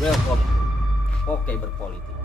Welcome Poke Berpolitik.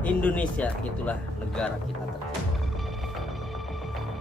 Indonesia itulah negara kita tercinta.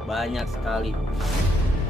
Banyak sekali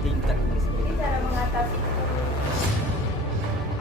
tingkat kemiskinan. Cara mengatasi itu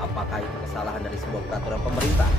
Apakah itu kesalahan dari sebuah peraturan pemerintah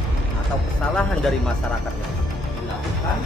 atau kesalahan dari masyarakat yang dilakukan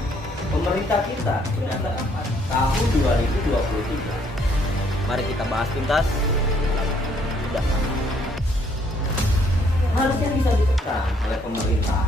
pemerintah kita berdasarkan tahun 2023? Mari kita bahas tuntas. Sudah harusnya bisa ditekan oleh pemerintah.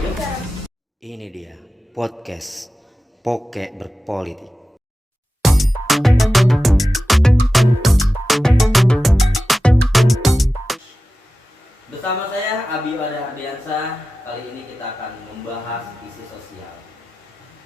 Yuk. Ini dia podcast Poke Berpolitik. Bersama saya Abi Wada Ardiansa. Kali ini kita akan membahas isu sosial,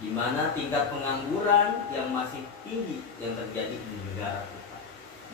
di mana tingkat pengangguran yang masih tinggi yang terjadi di negara kita,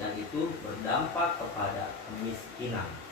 dan itu berdampak kepada kemiskinan.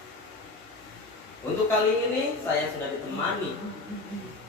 Untuk kali ini saya sudah ditemani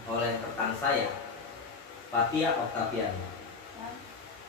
oleh rekan saya, Fatia Oktaviani.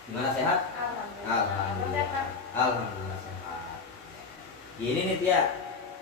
Gimana, sehat? Alhamdulillah. Alhamdulillah sehat. Gini nih Tia,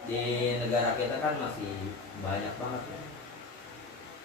di negara kita kan masih banyak banget ya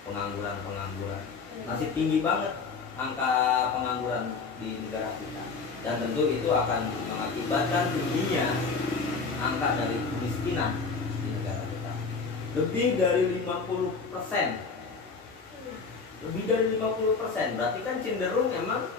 pengangguran, masih tinggi banget angka pengangguran di negara kita, dan tentu itu akan mengakibatkan tingginya angka dari kemiskinan di negara kita. Lebih dari 50%. Lebih dari 50%. Berarti kan cenderung emang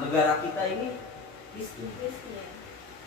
negara kita ini miskin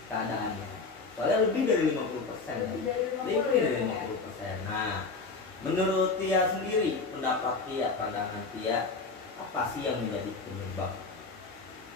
keadaannya. Soalnya lebih dari 50%. Lebih dari 50%. Nah, menurut Tia sendiri, pendapat Tia, pandangan Tia, apa sih yang menjadi penyebab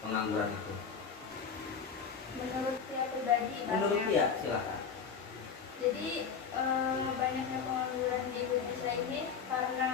pengangguran itu? menurut Tia pribadi Menurut banyak. Tia, silakan. Jadi banyaknya pengangguran di Indonesia ini karena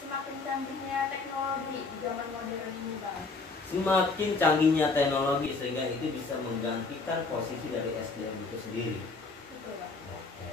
semakin canggihnya teknologi di zaman modern ini, Bang. Semakin canggihnya teknologi sehingga itu bisa menggantikan posisi dari SDM itu sendiri. Betul, Bang. Oke.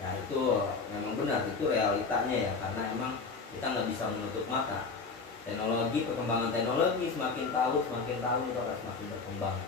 Ya itu memang benar, itu realitanya ya, karena emang kita nggak bisa menutup mata. Teknologi, perkembangan teknologi semakin tahun itu akan semakin berkembang,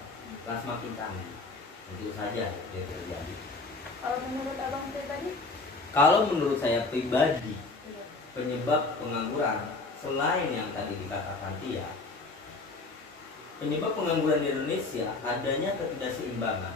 akan semakin canggih. Tentu saja itu terjadi. Kalau menurut Abang pribadi? Kalau menurut saya pribadi, Iya. penyebab pengangguran selain yang tadi dikatakan Tia, penyebab pengangguran di Indonesia adanya ketidakseimbangan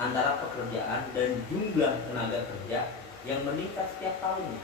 antara pekerjaan dan jumlah tenaga kerja yang meningkat setiap tahunnya.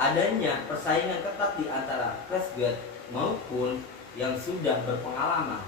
Adanya persaingan ketat di antara fresh grad maupun yang sudah berpengalaman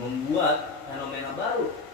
membuat fenomena baru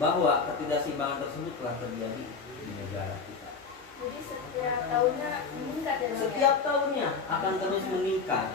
bahwa ketidakseimbangan tersebut telah terjadi di negara kita. Jadi setiap tahunnya meningkat ya, Bang, ya? Setiap tahunnya akan terus meningkat,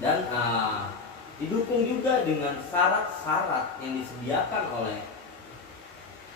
dan didukung juga dengan syarat-syarat yang disediakan oleh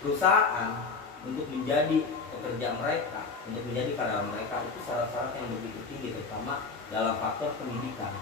perusahaan untuk menjadi pekerja mereka, untuk menjadi karyawan mereka. Itu syarat-syarat yang begitu tinggi, terutama dalam faktor pendidikan.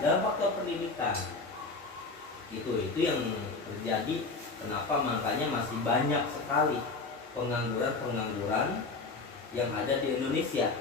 Dalam faktor pendidikan itu yang terjadi. Kenapa makanya masih banyak sekali pengangguran yang ada di Indonesia.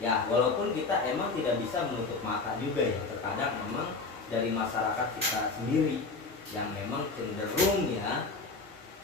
Ya, walaupun kita emang tidak bisa menutup mata juga ya, terkadang memang dari masyarakat kita sendiri yang memang cenderung ya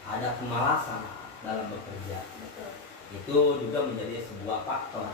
ada kemalasan dalam bekerja. Betul. Itu juga menjadi sebuah faktor.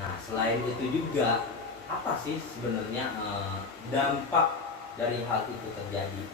Nah, selain itu juga apa sih sebenarnya dampak dari hal itu terjadi?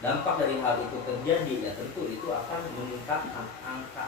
Dampak dari hal itu terjadi ya tentu itu akan meningkatkan angka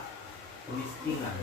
kemiskinan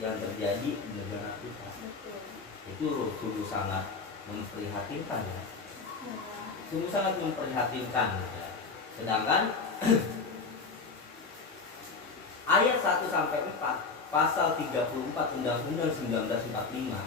yang terjadi di negara kita. Betul. Itu sungguh sangat memprihatinkan ya. Sungguh sangat memprihatinkan ya. Sedangkan ayat 1 sampai 4 pasal 34 Undang-Undang 1945,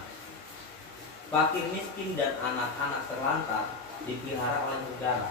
fakir miskin dan anak-anak terlantar dipelihara oleh negara.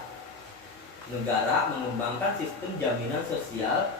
Negara mengembangkan sistem jaminan sosial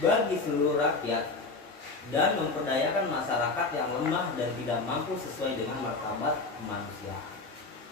bagi seluruh rakyat dan memperdayakan masyarakat yang lemah dan tidak mampu sesuai dengan martabat kemanusiaan.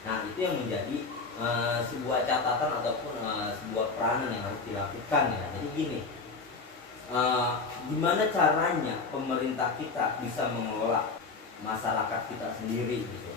Nah, itu yang menjadi sebuah catatan ataupun sebuah peranan yang harus dilakukan ya. Jadi gini, gimana caranya pemerintah kita bisa mengelola masyarakat kita sendiri gitu.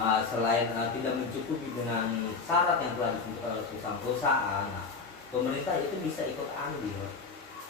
Selain tidak mencukupi dengan syarat yang telah ditentukan oleh perusahaan-perusahaan, nah, pemerintah itu bisa ikut andil,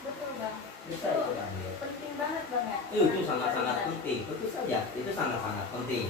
Betul bang. bisa Itu ikut andil. penting banget bang ya. Itu sangat-sangat penting, tentu saja itu sangat-sangat penting.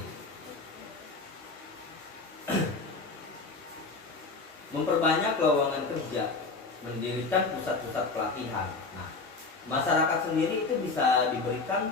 Memperbanyak lowongan kerja, mendirikan pusat-pusat pelatihan. Nah, masyarakat sendiri itu bisa diberikan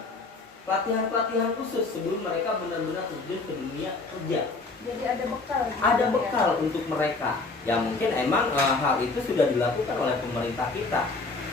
pelatihan-pelatihan khusus sebelum mereka benar-benar terjun ke dunia kerja. Jadi ada bekal. gitu Ada ya. bekal untuk mereka. Ya mungkin emang hal itu sudah dilakukan oleh pemerintah kita.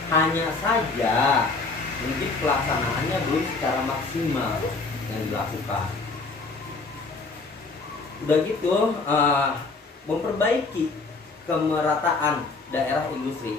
Hanya saja mungkin pelaksanaannya belum secara maksimal yang dilakukan. Udah gitu memperbaiki kemerataan daerah industri.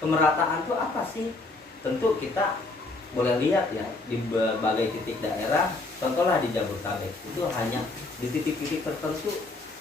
Kemerataan itu apa sih? Tentu kita boleh lihat ya di berbagai titik daerah, contohlah di Jabodetabek itu hanya di titik-titik tertentu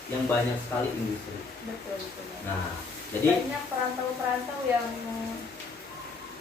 yang banyak sekali industri. Betul betul. Bang. Nah, jadi banyak perantau-perantau yang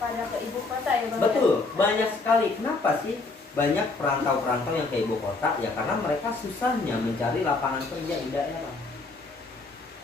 pada ke ibu kota ya bang. betul, Ya? banyak sekali. Kenapa sih banyak perantau-perantau yang ke ibu kota? Ya karena mereka susahnya mencari lapangan kerja di daerah.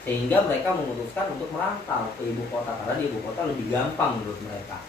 Sehingga mereka memutuskan untuk merantau ke ibu kota karena di ibu kota lebih gampang menurut mereka.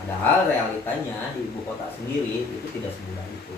Padahal realitanya di ibu kota sendiri itu tidak semudah itu.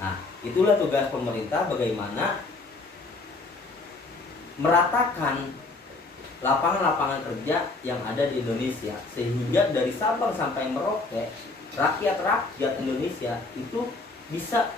Nah, itulah tugas pemerintah bagaimana meratakan lapangan-lapangan kerja yang ada di Indonesia sehingga dari Sabang sampai Merauke rakyat Indonesia itu bisa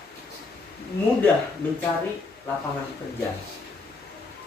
mudah mencari lapangan kerja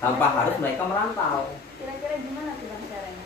tanpa harus mereka merantau. Kira-kira gimana tuh bang caranya?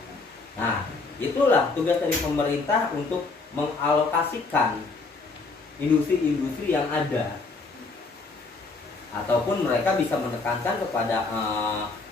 Nah, itulah tugas dari pemerintah untuk mengalokasikan industri-industri yang ada, ataupun mereka bisa menekankan kepada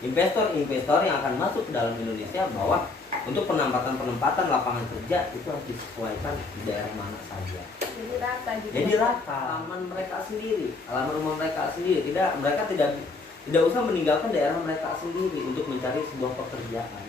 investor-investor yang akan masuk ke dalam Indonesia bahwa untuk penempatan lapangan kerja itu harus disesuaikan di daerah mana saja. Jadi rata gitu. Jadi rata, halaman mereka sendiri, halaman rumah mereka sendiri. Mereka tidak usah meninggalkan daerah mereka sendiri untuk mencari sebuah pekerjaan.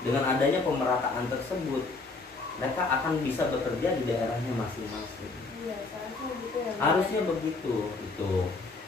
Dengan adanya pemerataan tersebut, mereka akan bisa bekerja di daerahnya masing-masing. Iya, seharusnya gitu ya. Bang. Harusnya begitu itu.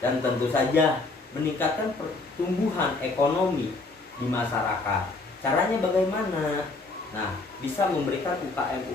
Dan tentu saja meningkatkan pertumbuhan ekonomi di masyarakat. Caranya bagaimana? Nah, bisa memberikan UKM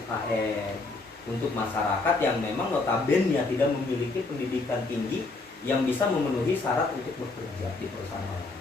untuk masyarakat yang memang notabene tidak memiliki pendidikan tinggi yang bisa memenuhi syarat untuk bekerja di perusahaan orang.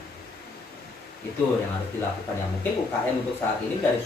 Itu yang harus dilakukan. Ya mungkin UKM untuk saat ini dari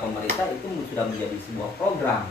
pemerintah itu sudah menjadi sebuah program,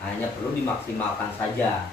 hanya perlu dimaksimalkan saja.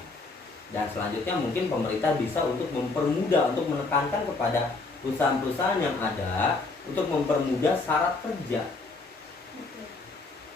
Dan selanjutnya mungkin pemerintah bisa untuk mempermudah, untuk menekankan kepada perusahaan-perusahaan yang ada untuk mempermudah syarat kerja.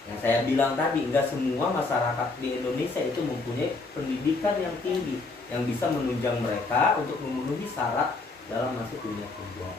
Yang saya bilang tadi, enggak semua masyarakat di Indonesia itu mempunyai pendidikan yang tinggi yang bisa menunjang mereka untuk memenuhi syarat dalam masuk dunia kerja.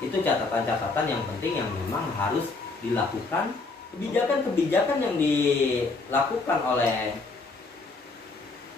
Itu catatan-catatan yang penting yang memang harus dilakukan. Kebijakan-kebijakan yang dilakukan oleh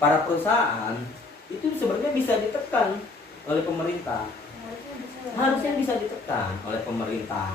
para perusahaan itu sebenarnya bisa ditekan oleh pemerintah. Harusnya bisa ditekan oleh pemerintah.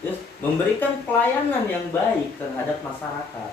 Terus memberikan pelayanan yang baik terhadap masyarakat.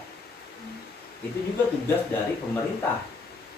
Itu juga tugas dari pemerintah.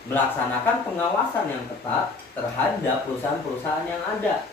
Melaksanakan pengawasan yang ketat terhadap perusahaan-perusahaan yang ada.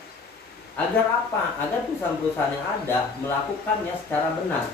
Agar apa? Agar perusahaan-perusahaan yang ada melakukannya secara benar,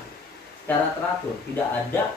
secara teratur, tidak ada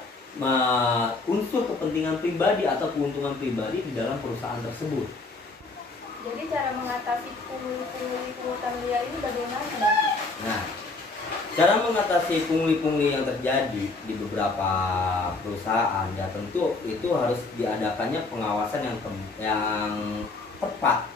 unsur kepentingan pribadi atau keuntungan pribadi di dalam perusahaan tersebut. Jadi cara mengatasi pungutan liar ini bagaimana bang? Nah, cara mengatasi pungli-pungli yang terjadi di beberapa perusahaan ya tentu itu harus diadakannya pengawasan yang tepat,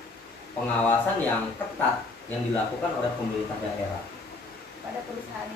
pengawasan yang ketat yang dilakukan oleh pemerintah daerah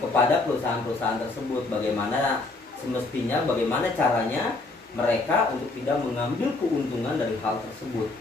kepada perusahaan-perusahaan tersebut. Bagaimana semestinya, bagaimana caranya mereka untuk tidak mengambil keuntungan dari hal tersebut,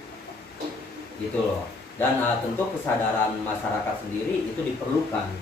gitu loh. Dan tentu kesadaran masyarakat sendiri itu diperlukan.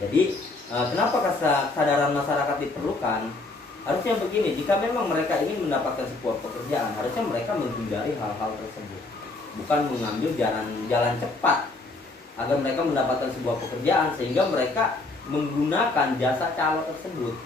Jadi kenapa kesadaran masyarakat diperlukan? Harusnya begini, jika memang mereka ingin mendapatkan sebuah pekerjaan, harusnya mereka menghindari hal-hal tersebut, bukan mengambil jalan cepat agar mereka mendapatkan sebuah pekerjaan sehingga mereka menggunakan jasa calo tersebut.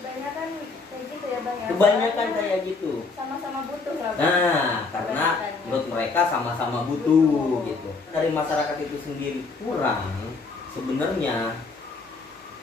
Kebanyakan kayak gitu ya Bang ya. Kebanyakan Soalnya kayak gitu. sama-sama butuh lah Bang. Nah, karena Kebanyakannya. menurut mereka sama-sama butuh gitu. Dari masyarakat itu sendiri kurang sebenarnya.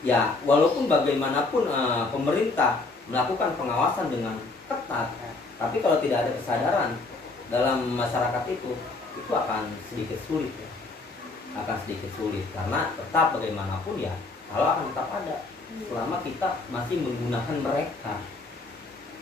Ya, walaupun bagaimanapun pemerintah melakukan pengawasan dengan ketat, tapi kalau tidak ada kesadaran dalam masyarakat itu akan sedikit sulit ya. Akan sedikit sulit karena tetap bagaimanapun ya, kalau akan tetap ada selama kita masih menggunakan mereka.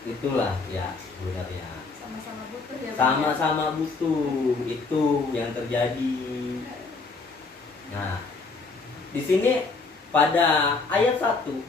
Itulah ya sebenarnya. Sama-sama butuh ya Bang. Sama-sama butuh, itu yang terjadi. Nah, di sini pada ayat 1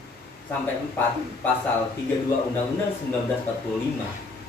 sampai 4 pasal 32 Undang-Undang 1945,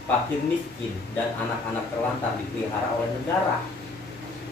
fakir miskin dan anak-anak terlantar dipelihara oleh negara.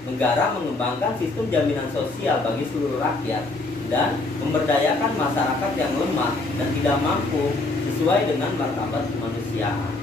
Negara mengembangkan sistem jaminan sosial bagi seluruh rakyat dan memberdayakan masyarakat yang lemah dan tidak mampu sesuai dengan martabat kemanusiaan.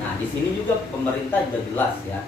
Nah, di sini juga pemerintah sudah jelas ya,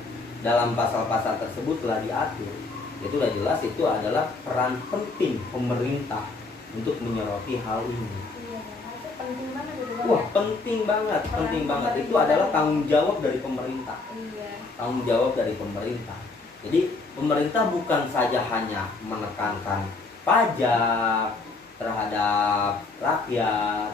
dalam pasal-pasal tersebut telah diatur. Itu sudah jelas itu adalah peran penting pemerintah untuk menyoroti hal ini. Iya, itu penting banget gitu Bang. Wah, ya. penting banget, Peran penting banget. Itu pemerintah. adalah tanggung jawab dari pemerintah. Iya. Tanggung jawab dari pemerintah. Jadi pemerintah bukan saja hanya menekankan pajak terhadap rakyat,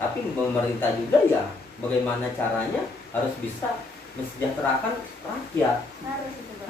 tapi pemerintah juga ya bagaimana caranya harus bisa mensejahterakan rakyat. Harus itu Bang.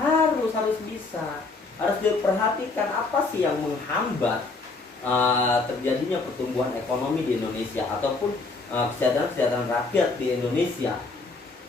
Harus bisa. Harus diperhatikan apa sih yang menghambat terjadinya pertumbuhan ekonomi di Indonesia ataupun kesejahteraan rakyat di Indonesia.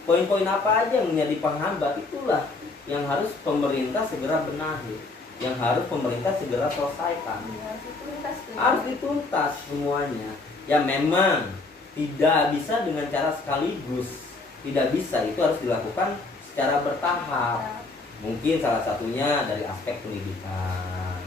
Poin-poin apa aja yang menjadi penghambat, itulah yang harus pemerintah segera benahi, yang harus pemerintah segera selesaikan. Iya, harus dituntas tuh. Harus dituntas semuanya. Ya memang tidak bisa dengan cara sekaligus, tidak bisa, itu harus dilakukan secara bertahap. Mungkin salah satunya dari aspek pendidikan,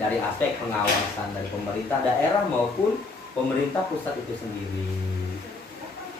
dari aspek pengawasan dari pemerintah daerah maupun pemerintah pusat itu sendiri.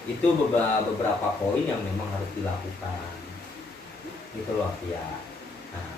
Itu beberapa poin yang memang harus dilakukan. Gitu loh ya. Nah,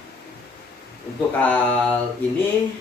untuk hal ini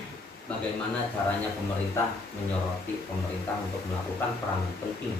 bagaimana caranya pemerintah menyoroti, pemerintah untuk melakukan peran penting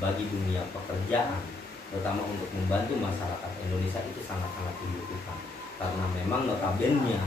bagi dunia pekerjaan, terutama untuk membantu masyarakat Indonesia itu sangat-sangat dibutuhkan. Karena memang notabene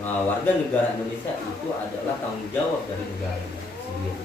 warga negara Indonesia itu adalah tanggung jawab dari negara sendiri.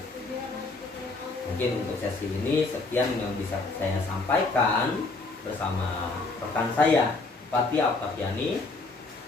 Mungkin untuk sesi ini sekian yang bisa saya sampaikan bersama rekan saya Fatia Oktaviani.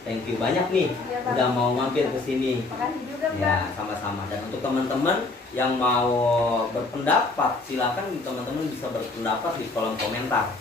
Thank you banyak nih Iya, Bang. udah mau mampir ke sini. Makasih juga Bang. Ya, sama-sama. Dan untuk teman-teman yang mau berpendapat, silakan teman-teman bisa berpendapat di kolom komentar.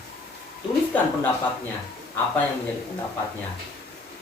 Tuliskan pendapatnya, apa yang menjadi pendapatnya.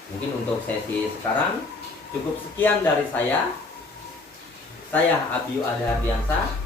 Mungkin untuk sesi sekarang cukup sekian dari saya. Saya Abiyu Adardiansa.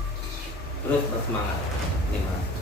Terus bersemangat. Terima kasih.